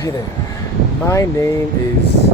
Hey there. My name is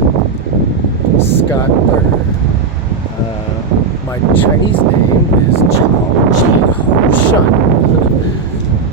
Scott Thurr. My Chinese name is Chao Ji Ho Shun,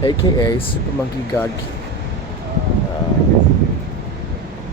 aka Super Monkey God King.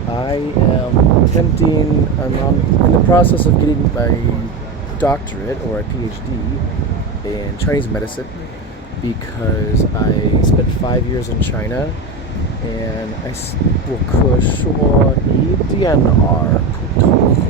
I'm in the process of getting my doctorate or a PhD in Chinese medicine because I spent 5 years in China and 我可说一点儿普通话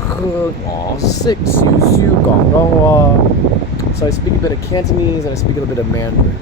和我6语广东话 so I speak a bit of Cantonese and I speak a little bit of Mandarin.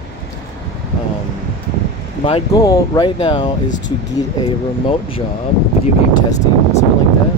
My goal right now is to get a remote job, video game testing, something like that,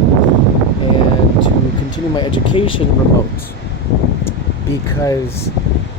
and to continue my education remote because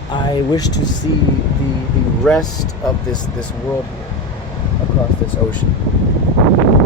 I wish to see the rest of this world here across this ocean.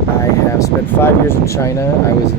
I have spent 5 years in China. I went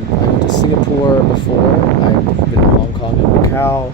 to Singapore before. I've been in Hong Kong and Macau.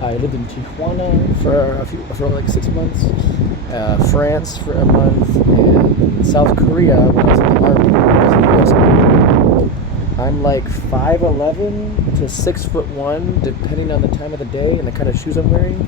I lived in Tijuana for like 6 months, France for a month, and South Korea when I was in the Army. I was in the US Army. I'm like 5'11" to 6'1", depending on the time of the day and the kind of shoes I'm wearing.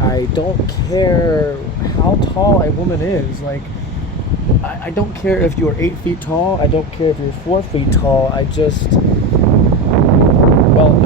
I don't care how tall a woman is. Like, I don't care if you're 8 feet tall. I don't care if you're 4 feet tall. I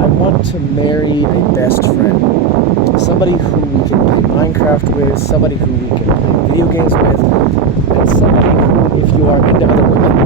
want to marry a best friend. Somebody who we can play Minecraft with, somebody who we can play video games with, and somebody who, if you are into other women,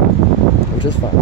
which is fine,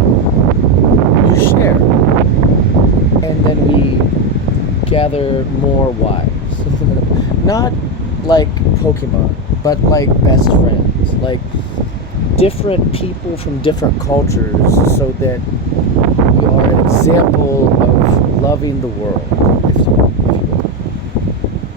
you share. And then we gather more wives. Not like Pokemon, but like best friends. Like different people from different cultures so that we are an example of loving the world, if you will.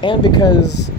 And because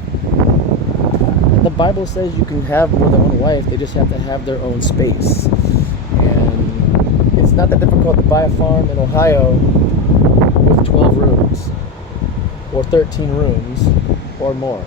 the Bible says you can have more than one wife, they just have to have their own space. And it's not that difficult to buy a farm in Ohio with 12 rooms or 13 rooms or more.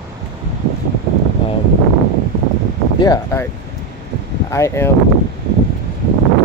I am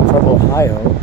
from Ohio.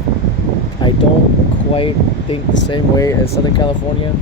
I don't quite think the same way as Southern California,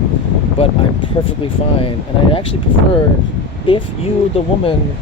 but I'm perfectly fine. And I actually prefer if you, the woman,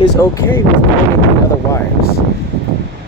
is okay with going and getting other wives.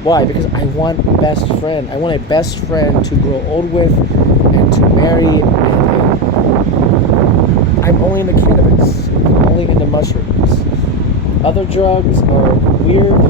Why? Because I want a best friend. I want a best friend to grow old with and to marry. And I'm only into cannabis. I'm only into mushrooms. Other drugs are weird.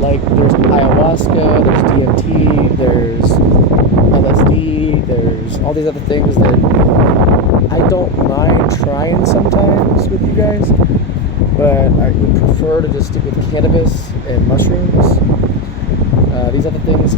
Like there's ayahuasca, there's DMT, there's LSD, there's all these other things that I don't mind trying sometimes with you guys, but I would prefer to just stick with cannabis and mushrooms. These other things,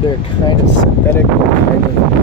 they're kind of synthetic, but kind of not.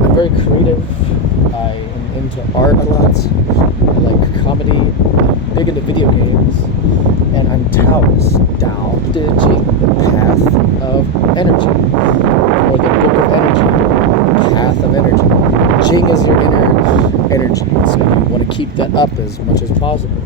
I'm very creative. I am into art a lot. I like comedy. I'm big into video games. And I'm Taoist. Tao Te Ching, the path of energy. Or the book of energy. Path of energy. Jing is your inner energy. So you want to keep that up as much as possible.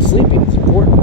Sleeping is important.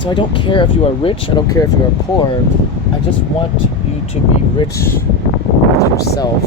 So I don't care if you are rich. I don't care if you are poor. I just want you to be rich with yourself.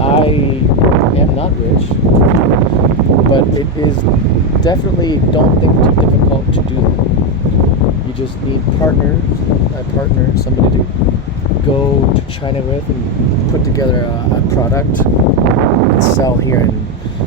I am not rich, but it is definitely, don't think too difficult to do that. You just need a partner, somebody to go to China with and put together a product and sell here in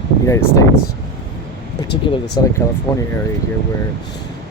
the United States, particularly the Southern California area here where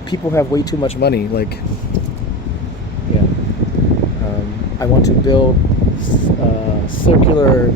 people have way too much money. I want to build circular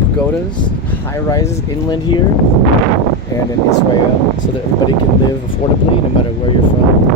pagodas, high rises inland here and in Israel so that everybody can live affordably no matter where you're from.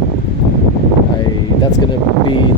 That's going to be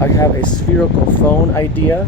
I have a spherical phone idea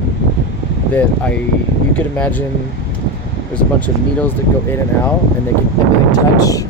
that you could imagine there's a bunch of needles that go in and out and they touch.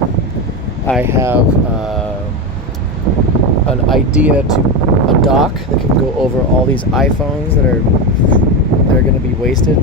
I have an idea to a dock that can go over all these iPhones that are going to be wasted,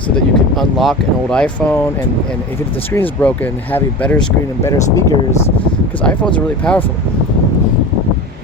so that you can unlock an old iPhone, and if the screen is broken, have a better screen and better speakers, because iPhones are really powerful,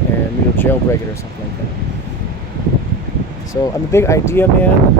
and jailbreak it or something like that. So I'm a big idea man.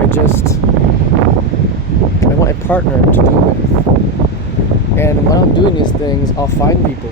I want a partner to do it with. And when I'm doing these things, I'll find people.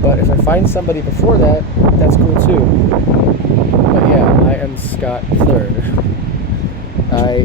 But if I find somebody before that, that's cool too. But yeah, I am Scott Fleur. I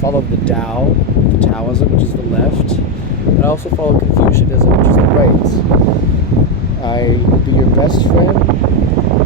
follow the Tao, the Taoism, which is the left. And I also follow Confucianism, which is the right. I will be your best friend,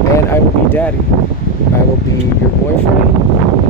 and I will be daddy. I will be your boyfriend,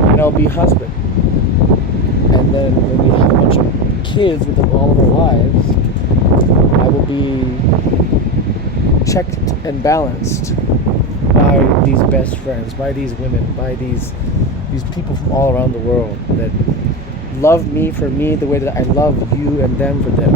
and I'll be husband. And then when we have a bunch of kids with all of our lives, I will be checked and balanced by these best friends, by these women, by these people from all around the world that love me for me the way that I love you and them for them.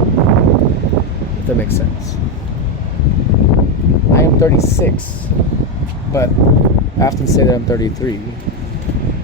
If that makes sense. I am 36, but I often say that I'm 33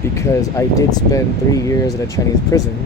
because I did spend 3 years in a Chinese prison,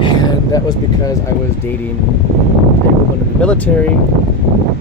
and that was because I was dating a woman in the military,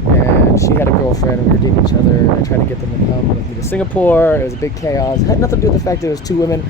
and she had a girlfriend, and we were dating each other, and I tried to get them to come with me to Singapore. It was a big chaos. It had nothing to do with the fact that it was two women.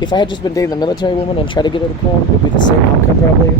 If I had just been dating a military woman and tried to get her to come, it would be the same outcome probably.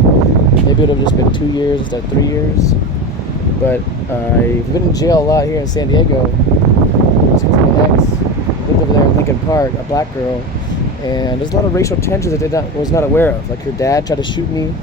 Maybe it would have just been 2 years instead of 3 years. But I've been in jail a lot here in San Diego. It's because my ex lived over there in Lincoln Park, a black girl, and there's a lot of racial tensions that I was not aware of. Like her dad tried to shoot me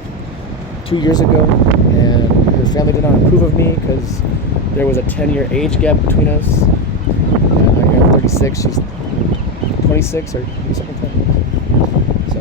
2 years ago, and her family did not approve of me because there was a 10-year age gap between us. I'm 36, she's 26 or something like that. So,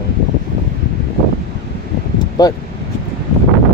but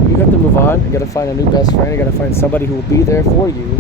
you have to move on. You got to find a new best friend. You got to find somebody who will be there for you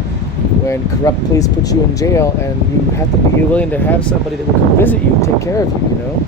when corrupt police put you in jail, and you have to be willing to have somebody that will come visit you, take care of you. You know.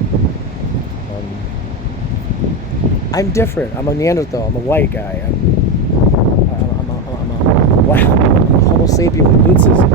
I'm different. I'm a Neanderthal. I'm a white guy. I'm a Homo sapien with Luthism.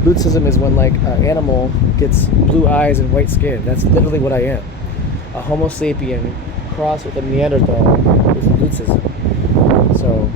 Luthism is when like an animal gets blue eyes and white skin. That's literally what I am. A Homo sapien crossed with a Neanderthal with Luthism. So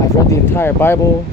I've read the entire Bible.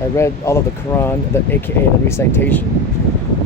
I read all of the Quran, aka the recitation.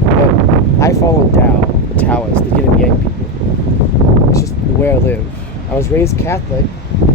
But I follow Tao, the Taoists, the yin and yang people. It's just the way I live. I was raised Catholic,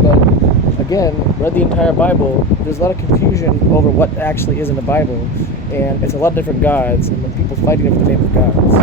but again, read the entire Bible. There's a lot of confusion over what actually is in the Bible, and it's a lot of different gods, and the people fighting over the name of gods.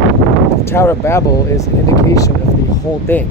The Tower of Babel is an indication of the whole thing,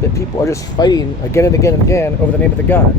that people are just fighting again and again and again over the name of the god.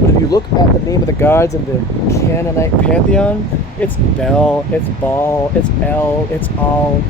But if you look at the name of the gods in the Canaanite pantheon, it's Bel, it's Baal, it's El, it's Al.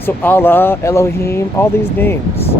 So Allah, Elohim, all these names.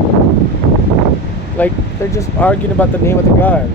Like, they're just arguing about the name of the god.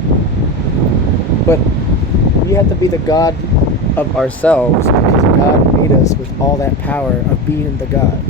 But we have to be the god of ourselves because God made us with all that power of being the god.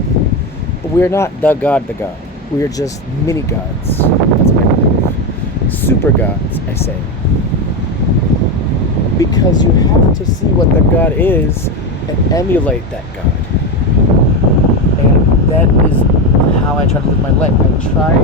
But we're not the god. We are just mini gods. That's what I believe. Super gods, I say. Because you have to see what the god is and emulate that god. And that is how I try to live my life. I try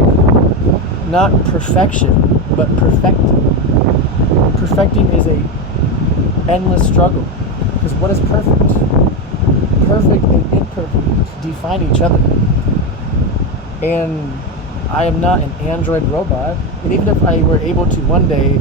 not perfection, but perfecting. Perfecting is a endless struggle. Because what is perfect? Perfect and imperfect define each other. And I am not an android robot. And even if I were able to one day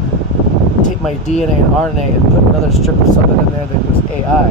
take my DNA and RNA and put another strip of something in there that was AI,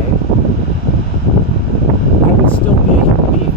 I would still be a human being.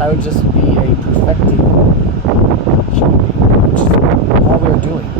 I would just be a perfecting human being, which is all we're doing.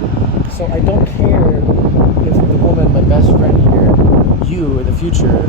So I don't care if the woman, my best friend here, you in the future,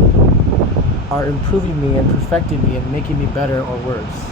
are improving me and perfecting me and making me better or worse.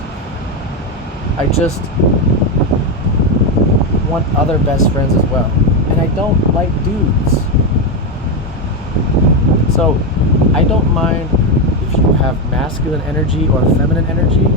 I just want other best friends as well. And I don't like dudes. So I don't mind if you have masculine energy or feminine energy.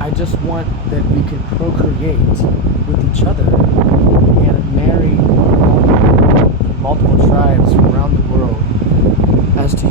I just want that we can procreate with each other and marry multiple tribes from around the world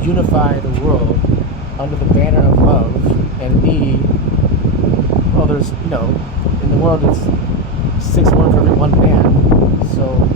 unify the world under the banner of love, and me, well, there's, in the world it's 6 women for every 1 man, so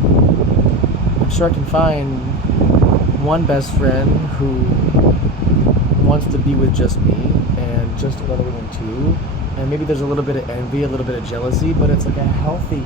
I'm sure I can find one best friend who wants to be with just me, and just another woman too, and maybe there's a little bit of envy, a little bit of jealousy, but it's like a healthy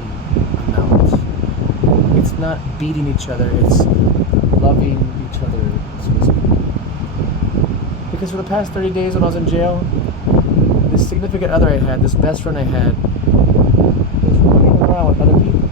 amount. It's not beating each other, it's loving each other, so to speak. Because for the past 30 days when I was in jail, this significant other I had, this best friend I had, was running around with other people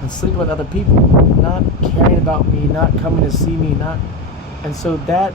and sleeping with other people, not caring about me, not coming to see me, and so that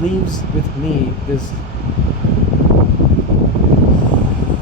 leaves with me this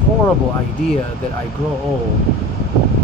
horrible idea that I grow old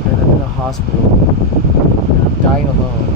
and I'm in a hospital and I'm dying alone,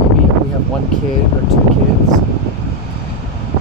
and maybe we have 1 kid or 2 kids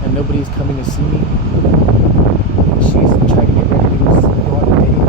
and nobody's coming to see me, and she's trying to get ready to go on a date.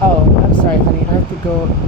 Oh, I'm sorry honey, I have to go